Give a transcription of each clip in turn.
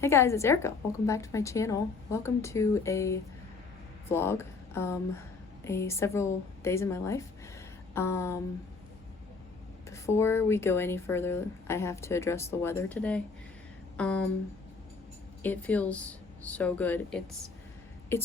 Hey guys, it's Erica. Welcome back to my channel. Welcome to a vlog, a several days in my life. Before we go any further, I have to address the weather today. It feels so good. It's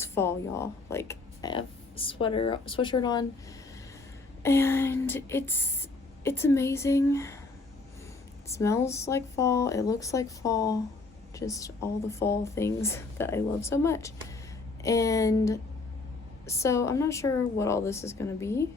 fall, y'all. Like, I have sweatshirt on, and it's amazing. It smells like fall. It looks like fall. Just all the fall things that I love so much. And so I'm not sure what all this is going to be.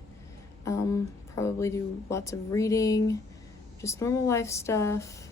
Probably do lots of reading, just normal life stuff.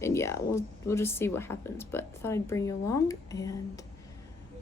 And yeah, we'll just see what happens. But I thought I'd bring you along, and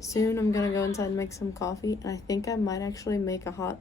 soon I'm going to go inside and make some coffee. And I think I might actually make a hot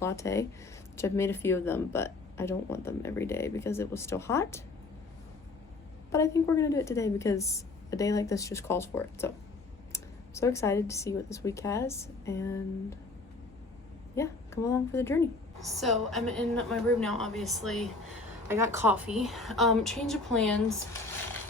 latte, which I've made a few of them, but I don't want them every day because it was still hot. But I think we're going to do it today because a day like this just calls for it. So, I'm so excited to see what this week has. And yeah, come along for the journey. So, I'm in my room now, obviously. I got coffee. Change of plans.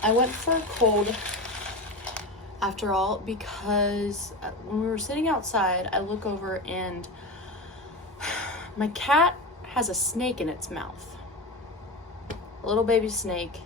I went for a cold after all because when we were sitting outside, I look over and my cat has a snake in its mouth. A little baby snake.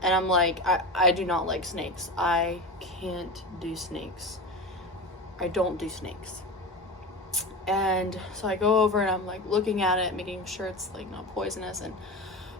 And I'm like, I do not like snakes. I can't do snakes. I don't do snakes. And so I go over and I'm like looking at it, making sure it's like not poisonous and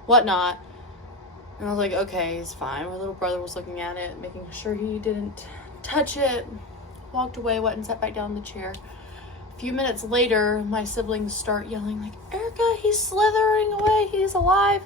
whatnot. And I was like, okay, it's fine. My little brother was looking at it, making sure he didn't touch it. Walked away, went and sat back down in the chair. A few minutes later, my siblings start yelling like, Erica, he's slithering away. He's alive.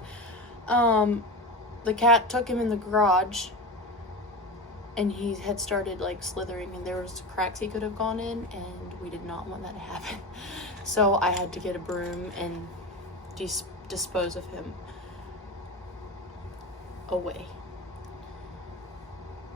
The cat took him in the garage, and he had started like slithering, and there was cracks he could have gone in, and we did not want that to happen. So I had to get a broom and dispose of him away.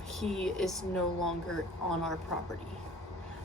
He is no longer on our property.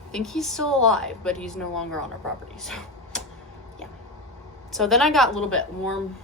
I think he's still alive, but he's no longer on our property. So yeah. So then I got a little bit warm.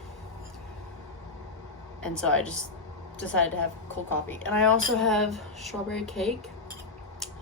And so I just decided to have cold coffee. And I also have strawberry cake.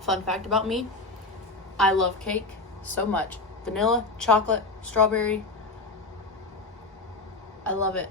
Fun fact about me, I love cake so much. Vanilla, chocolate, strawberry. I love it.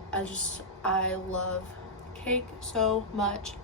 I love cake so much.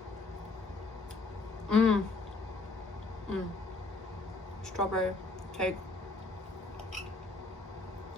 Strawberry cake.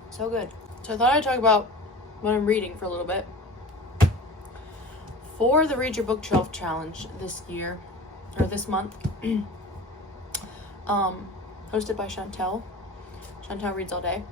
So good. So I thought I'd talk about what I'm reading for a little bit. For the Read Your Bookshelf Challenge this year, or this month, hosted by Chantel. Chantel reads all day.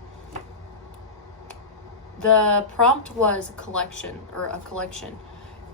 The prompt was a collection.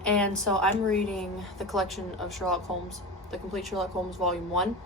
And so I'm reading the collection of Sherlock Holmes, the Complete Sherlock Holmes Volume 1.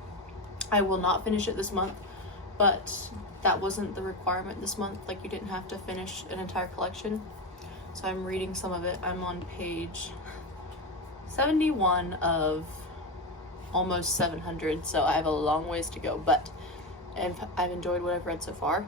I will not finish it this month, but that wasn't the requirement this month. Like, you didn't have to finish an entire collection. So I'm reading some of it. I'm on page 71 of almost 700, so I have a long ways to go, but I've enjoyed what I've read so far.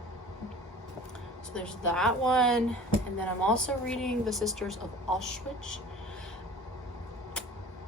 So there's that one, and then I'm also reading The Sisters of Auschwitz.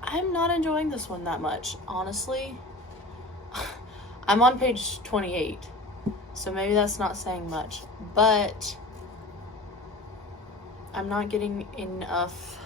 I'm not enjoying this one that much, honestly. I'm on page 28, so maybe that's not saying much, but I'm not getting enough.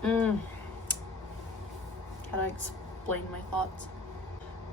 How do I explain my thoughts?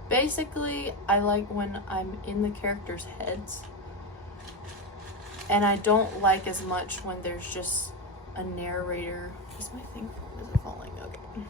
Basically, I like when I'm in the characters' heads, and I don't like as much when there's just a narrator. Is my thing falling? Okay.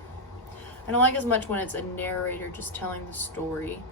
I don't like as much when it's a narrator just telling the story,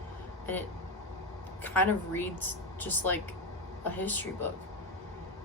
and it kind of reads just like a history book.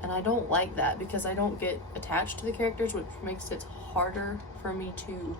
And I don't like that because I don't get attached to the characters, which makes it harder for me to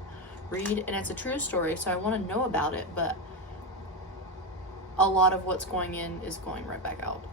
read. And it's a true story, so I want to know about it, but a lot of what's going in is going right back out.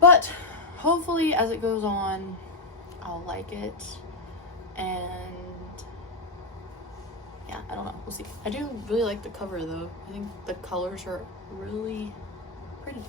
But hopefully as it goes on, I'll like it. And yeah, I don't know. We'll see. I do really like the cover though. I think the colors are really pretty.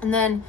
And then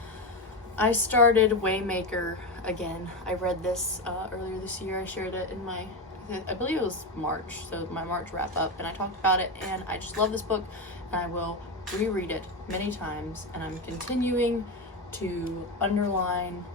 I started Waymaker again. I read this earlier this year. I shared it in my, I I believe it was March, so my March wrap up, and I talked about it, and I just love this book, and I will reread it many times, and I'm continuing to underline.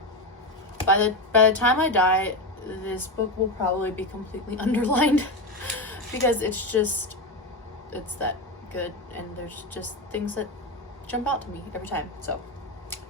By the time I die, this book will probably be completely underlined because it's that good, and there's just things that jump out to me every time. So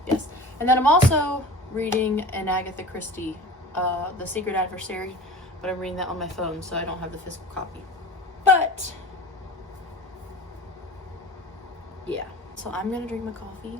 yes. And then I'm also reading an Agatha Christie, The Secret Adversary, but I'm reading that on my phone, so I don't have the physical copy. But yeah, so I'm gonna drink my coffee,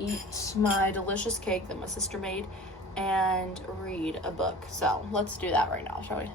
eat my delicious cake that my sister made, and read a book. So let's do that right now, shall we?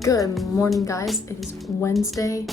Good morning, guys. It is Wednesday.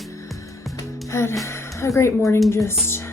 Had a great morning, just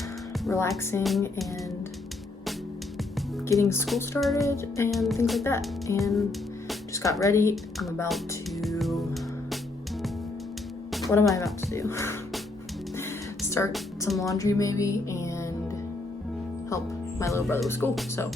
relaxing and getting school started and things like that. And just got ready. I'm about to... What am I about to do? Start some laundry maybe and help my little brother with school. So,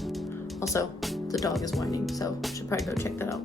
also, the dog is whining, so should probably go check that out.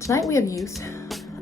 Tonight we have youth,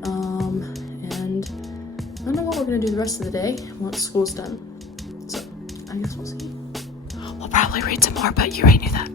and I don't know what we're gonna do the rest of the day once school's done. So I guess we'll see. We'll probably read some more, but you already knew that.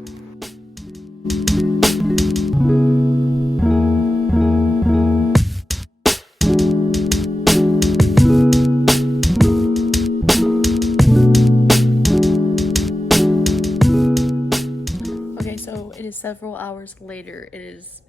Okay, so it is several hours later. It is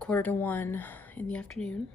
1:45 in the afternoon,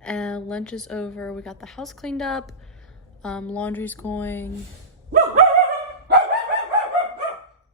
and lunch is over. We got the house cleaned up, laundry's going.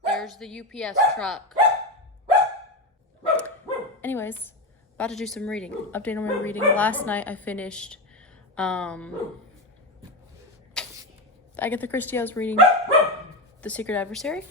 There's the UPS truck. Anyways, about to do some reading. Update on my reading. Last night I finished Agatha Christie. I was reading The Secret Adversary.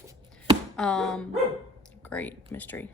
Great mystery.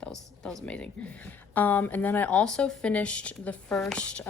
That was amazing. And then I also finished the first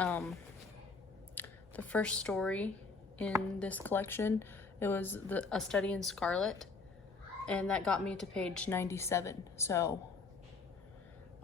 story in this collection. It was A Study in Scarlet, and that got me to page 97. So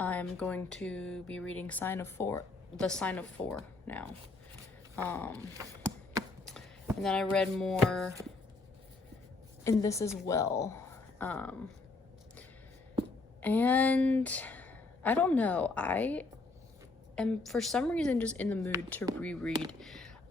I'm going to be reading The Sign of Four now. And then I read more in this as well. And I don't know, I am for some reason just in the mood to reread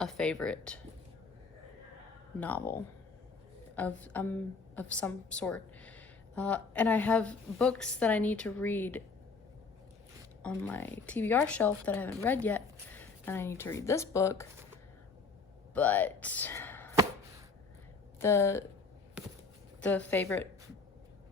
a favorite novel of some sort. And I have books that I need to read on my TBR shelf that I haven't read yet, and I need to read this book, but the favorite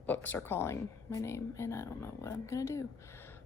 books are calling my name, and I don't know what I'm gonna do.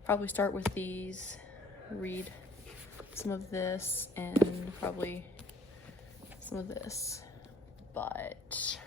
Probably start with these, read some of this, and probably some of this, but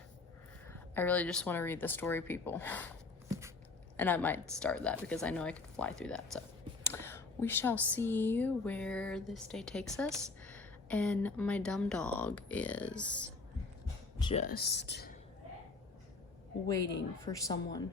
I really just want to read The Story People. And I might start that because I know I could fly through that. So we shall see where this day takes us. And my dumb dog is just waiting for someone.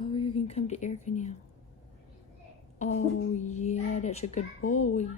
Oh, you can come to Erica now. Oh yeah, that's a good boy.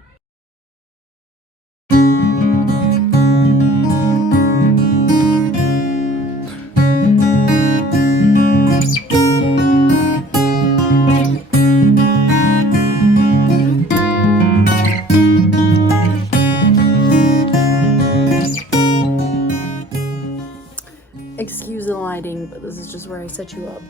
Excuse the lighting, but this is just where I set you up.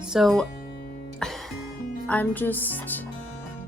So, I'm just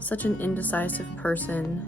such an indecisive person,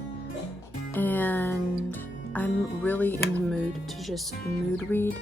and I'm really in the mood to just mood read.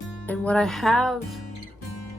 And what I have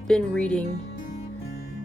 been reading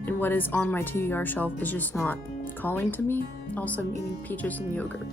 and what is on my TBR shelf is just not calling to me. Also, I'm eating peaches and yogurt.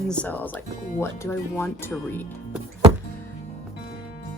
And so I was like, what do I want to read?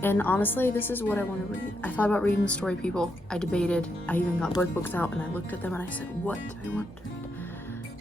And honestly, this is what I want to read. I thought about reading The Story People. I debated. I even got both books out and I looked at them and I said, what do I want to read?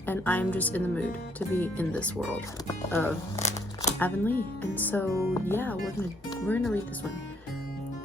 And I'm just in the mood to be in this world of Avonlea. And so yeah, we're gonna read this one.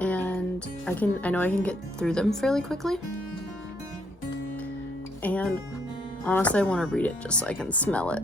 And I know I can get through them fairly quickly. And honestly, I want to read it just so I can smell it.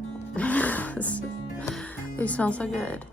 They smell so good.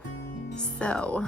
So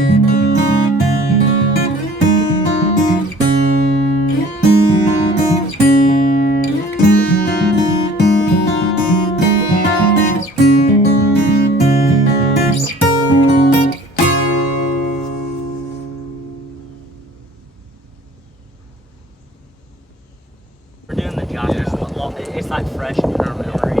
it's like fresh in her memory.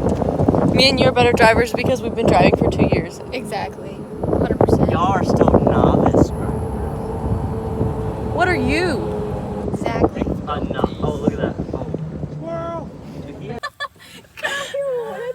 me and you are better drivers because we've been driving for 2 years. Exactly. 100%. Y'all are still novice. What are you? Exactly. No. Oh, look at that. Oh. Wow.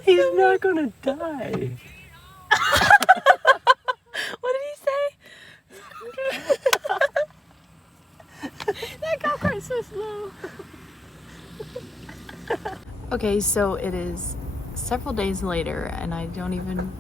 He's not gonna die. What did he say? That got quite so slow. Okay, so it is several days later and I don't even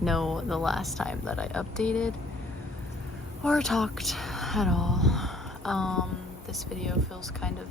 know the last time that I updated or talked at all. This video feels kind of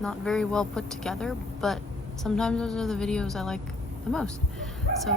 not very well put together, but sometimes those are the videos I like the most. So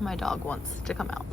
my dog wants to come out.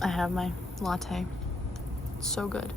I have my latte. It's so good.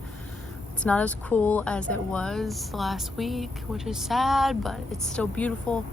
It's not as cool as it was last week, which is sad, but it's still beautiful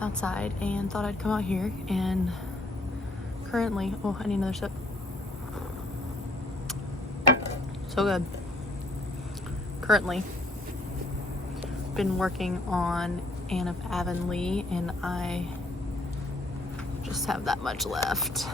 outside, and thought I'd come out here. And currently, oh, I need another sip. So good. Currently been working on Anne of Avonlea and I just have that much left.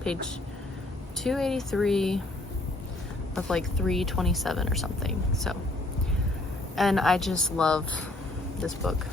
Page 283 of like 327 or something. So, and I just love this book,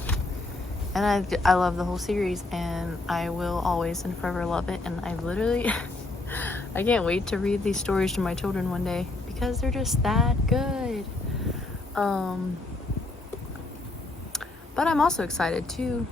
and I love the whole series, and I will always and forever love it. And I literally I can't wait to read these stories to my children one day because they're just that good. But I'm also excited to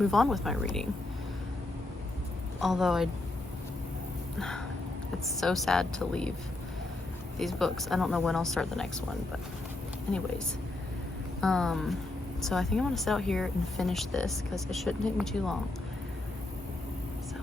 move on with my reading, although it's so sad to leave these books. I don't know when I'll start the next one, but anyways, so I think I'm gonna sit out here and finish this because it shouldn't take me too long. So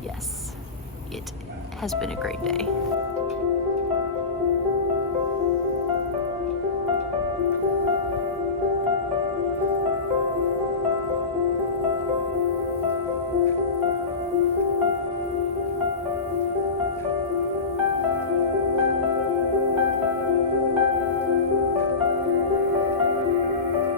yes, it has been a great day.